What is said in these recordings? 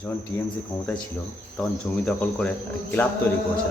যখন টিএমসি ক্ষমতায় ছিল তখন জমি দখল করে ক্লাব তৈরি করেছে,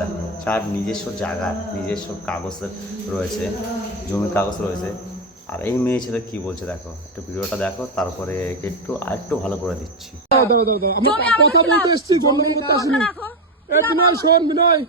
তার নিজস্ব জায়গা, নিজস্ব কাগজ রয়েছে, জমির কাগজ রয়েছে। আর এই মেয়ে ছেলে কি বলছে দেখো, একটু ভিডিওটা দেখো, তারপরে আরেকটু ভালো করে দিচ্ছি। কথা বলতে এসেছি, জমি করতে আসিনি। বিনয় শোন, বিনয়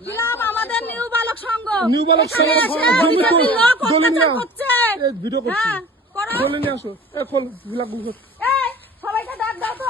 আমাদের নিউ বালক সংঘ জমি দলিল না, ভিডিও করছি, দলিল নিয়ে আসো। খোল বিলাগুলো, সবাইকে ডাক দাও তো।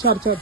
ছাড় ছাড়,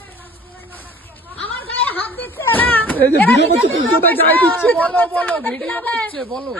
আমার গায়ে হাত দিচ্ছে এরা। এই যে ভিডিও করছে, কোথায় গায়ে দিচ্ছে, বলো বলো, ভিডিও করছে বলো।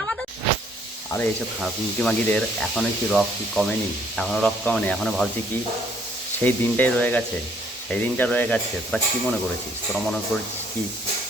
আরে এইসব খাকি মাগিদের এখনো কি রক কি কমেনি? এখনো রক কমেনি, এখনো ভাবছি কি সেই দিনটাই রয়ে গেছে, সেই দিনটা রয়ে গেছে। তোরা কী মনে করেছিস? তোরা মনে করছিস কি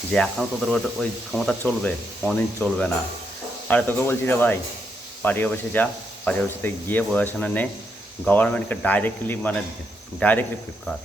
যে এখনও তোদের ওই ক্ষমতা চলবে? কোনোদিন চলবে না। আরে তোকে বলছি রে ভাই, পার্টি অফিসে যা, পার্টি অফিসে গিয়ে প্রশাসনে নে, গভর্নমেন্টকে ডাইরেক্টলি ফিট কর।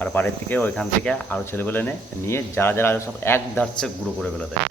আর বাড়ির থেকে ওইখান থেকে আরও ছেলেগুলো নিয়ে যারা সব এক ধারছে গুঁড়ো করে ফেলে দেয়,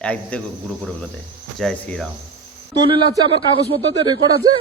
একদিকে গুঁড়ো করে ফেলে দেয়। জয় শ্রীরাম। দলিল আছে, আমার কাগজপত্রতে রেকর্ড আছে।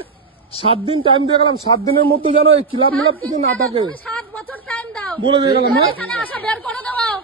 7 দিন টাইম দিয়ে গেলাম, 7 দিনের মধ্যে যেন এই ক্লাব মিলাপ কিছু না থাকে 7 বছর টাইম দাও বলে দিয়ে গেলাম। এখানে আসো, বের করে দাও।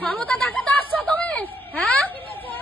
ক্ষমতা দেখাতে আসছো তুমি? হ্যাঁ,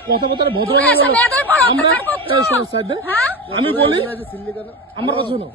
কথা বলতে ভদ্র আমরা আমি বলি, আমার কথা শোনো,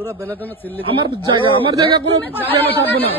আমার জায়গা কোনো থাকবে না।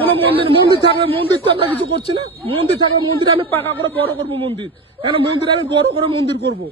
কোনো মন্দির থাকবে, মন্দির তো আমরা কিছু করছি না। মন্দির থাকবে, মন্দির আমি পাকা করে বড় করবো মন্দির, কেন মন্দির আমি বড় করে মন্দির করবো।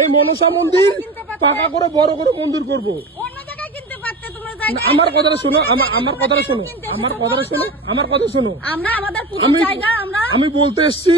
এই মনসা মন্দির পাকা করে বড় করে মন্দির করবো। আমার কথাটা শোনো, আমার কথাটা শোনো, আমার কথা শোনো। আমি বলতে এসছি,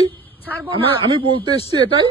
আমি বলতে এসছি এটাই।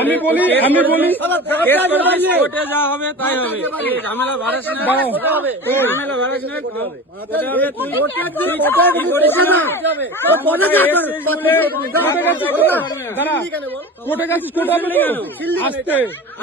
আমি বলি কোর্টে যা হবে তাই হবে, ঝামেলা ভারস না, ঝামেলা ভারস না। কোর্টে গেছিস, কোর্টে হবে আসতে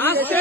আসতে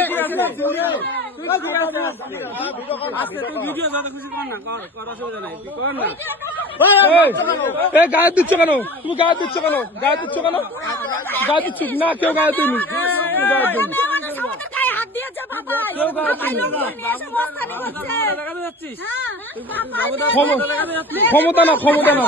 তুই ভিডিও যত খুশি কর না, কর, অসুবিধা নাই, তুই কর না। গায়ে দিচ্ছ কেন? তুমি গায়ে দিচ্ছ কেন? গায়ে দিচ্ছ কেন? গায়ে দিচ্ছ না? কেউ গায়ে দিনি, ক্ষমতা না, ক্ষমতা না,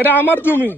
এটা আমার জমি।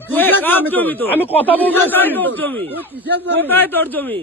আমি কথা বলতে তোর জমি কোথায়? তোর জমি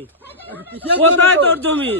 কোথায়? তোর জমি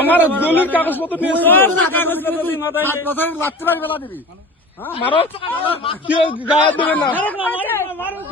আমার দলিল কাগজপত্র নিয়ে মারো, কেউ গায়ে দেবে না,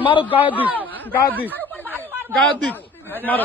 মারো, গায়ে দিক, গায়ে দিক, গায়ে দিক, মারো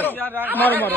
মারো মারো।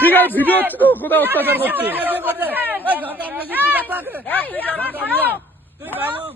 ঠিক আছে, ভিডিও কোথায় অত্যাচার করছে? তুই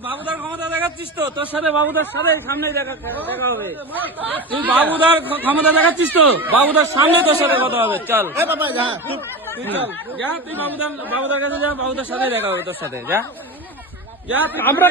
বাবুদার ক্ষমতা দেখাচ্ছিস তো, তোর সাথে বাবুদার সাথে সামনে দেখা হবে। তুই বাবুদার ক্ষমতা দেখাচ্ছিস তো, বাবুদার সামনে তোর সাথে কথা হবে। চল তুই চল, যা, তুই বাবুদার কাছে যা, বাবুদার সাথে দেখা হবে তোর সাথে। যা, আমরা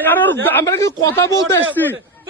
কিন্তু কথা বলতে এসছি,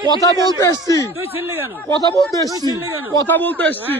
কথা বলতে এসছি। তুই ছিললি কেন? কথা বলতে এসছি, কথা বলতে এসছি।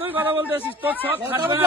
তুই কথা বলতে এসছিস, তোর সব থাকবে না।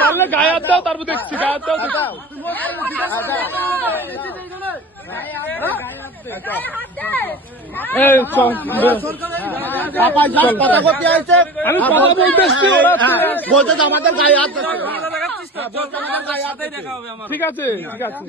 পারলে গায়ে হাত দাও, তারপর দেখছি, গায়ে হাত দাও। আমি কথা বলতে এসছি, বলতে আমাদের গায়ে হাত। ঠিক আছে, ঠিক আছে,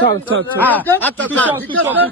চল চল চল,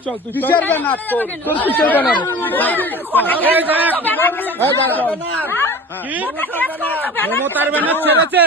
চল তুই কিসের ব্যানার? তোর কিসের ব্যানার? মমতার ব্যানার ছেড়েছে,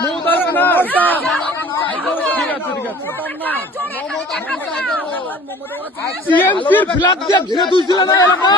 মমতার ব্যানার। ঠিক আছে, ঠিক আছে। টিএমসির ফ্ল্যাগ দিয়ে ঘিরে তুলছিল না এলাকা।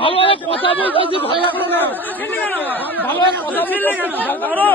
ভালোভাবে কথা বলতেছি, ভালো করে। চিল্লি কেন? ধরো।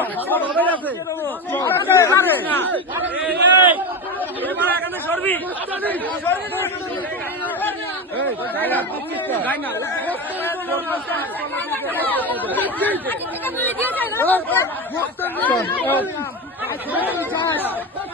এবার এখানে সরবি। গাই না।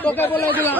তোকে বলে দিলাম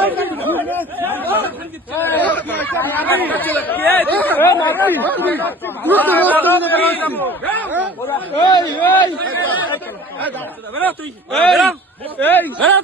বেরো তুই।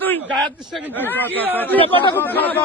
তুই গায়ে দিস না কিন্তু ব্যাপারটা খুব খারাপ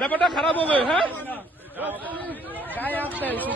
ব্যাপারটা খারাপ হবে হ্যাঁ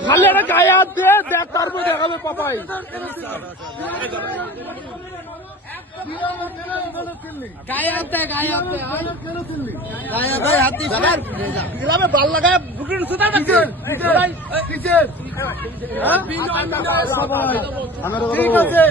খালি একটা গায়ে হাত দিয়ে দেখ তারপর দেখাবে পাপাই ভাল লাগায় ঠিক আছে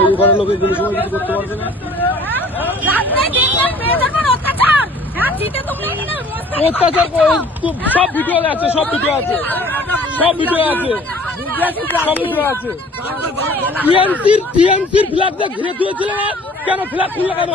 এই ঘরের লোকের কোনো সময় কিছু করতে পারবে না অত্যাচার সব ভিডিও আছে সব ভিডিও আছে সব ভিডিও আছে সব ভিডিও আছে টিএমসির ফ্ল্যাগ দিয়ে ঘিরে তুলেছিল কেন ফ্ল্যাগ খুললে কেন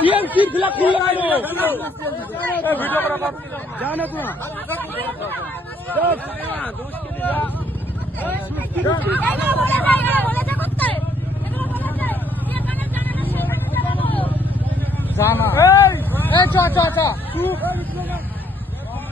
টিএমসির ফ্ল্যাগ খুললে কেন ভিডিও করা জানো তো জানা এই চ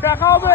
দেখা হবে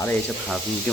আরে এইসব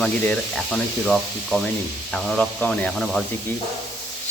মাগিদের এখনো কি রক কি কমেনি, এখনো রক কমেনি, এখনো ভাবছি কি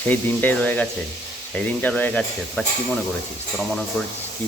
সেই দিনটাই রয়ে গেছে, সেই দিনটা রয়ে গেছে। তোরা কী মনে করেছিস? তোরা মনে করেছিস কি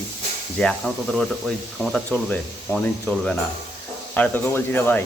যে এখনও তোদের ওই ক্ষমতা চলবে? কোনোদিন চলবে না। আরে তোকে বলছি রে ভাই,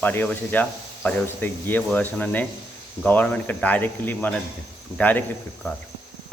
পার্টি অফিসে যা, পার্টি অফিসে গিয়ে প্রশাসনে নে, গভর্নমেন্টকে ডাইরেক্টলি ফিট কর।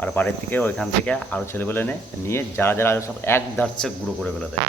আর বাড়ির থেকে ওইখান থেকে আরও ছেলেগুলো নিয়ে যারা যারা সব এক ধারছে গুঁড়ো করে ফেলে দেয়,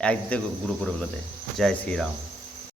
এক দিকে গুঁড়ো করে ফেলে দেয়। জয় শ্রীরাম।